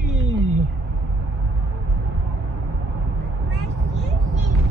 Henry!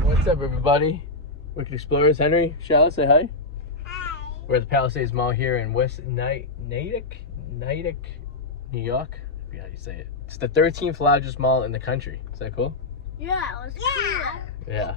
What's up, everybody? Wicked Explorers. Henry, Charlotte, say hi. Hi. We're at the Palisades Mall here in West Nyack, New York. Yeah, how do you say it? It's the 13th largest mall in the country. Is that cool? Yeah, it was cool. Yeah.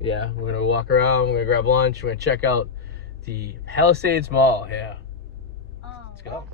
Yeah, we're gonna walk around, we're gonna grab lunch, we're gonna check out the Palisades Mall. Yeah. Oh. Let's go.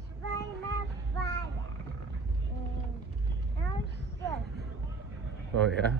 Oh, yeah?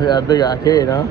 Yeah, big arcade, huh?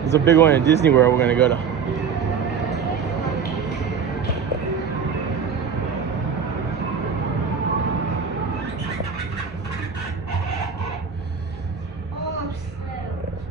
There's a big one in Disney World we're gonna go to.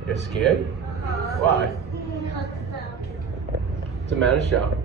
You're scared? Why? What's the matter, Shell?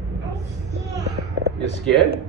You're scared?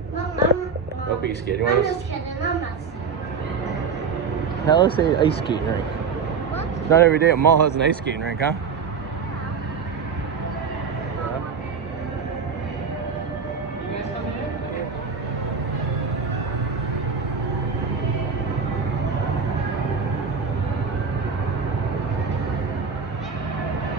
Don't be scared. You want I'm just kidding, I'm not scared. Palisade ice skating rink. What? Not every day a mall has an ice skating rink, huh?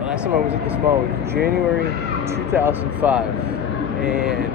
Last time I was at this mall was January 2005, and it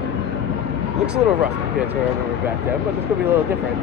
looks a little rough compared to what I remember back then, but it's going to be a little different.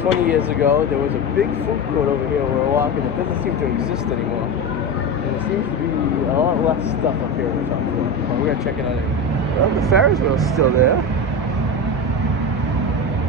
20 years ago, there was a big food court over here where we're walking. It doesn't seem to exist anymore, and there seems to be a lot less stuff up here on the top floor. Well, we're going to check it out anyway. Well, the Ferris wheel's still there.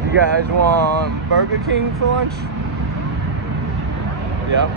You guys want Burger King for lunch? Yep.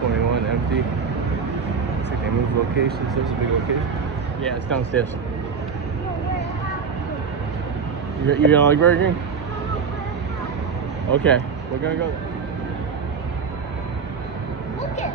21 empty. Looks like they moved locations. There's a big location. Yeah, it's downstairs. You gonna like Burger King? Okay, we're gonna go there. Look it.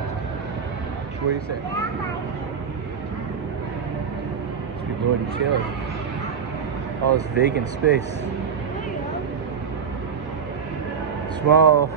What do you say? Must be Lord and Taylor. All this vacant space. Small.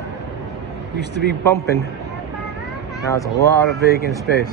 Used to be bumping. Now it's a lot of vacant space.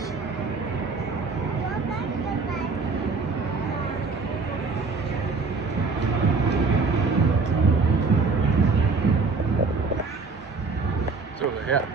It's over here.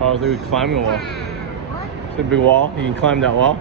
Oh, I was like climbing a wall. It's a big wall. You can climb that wall.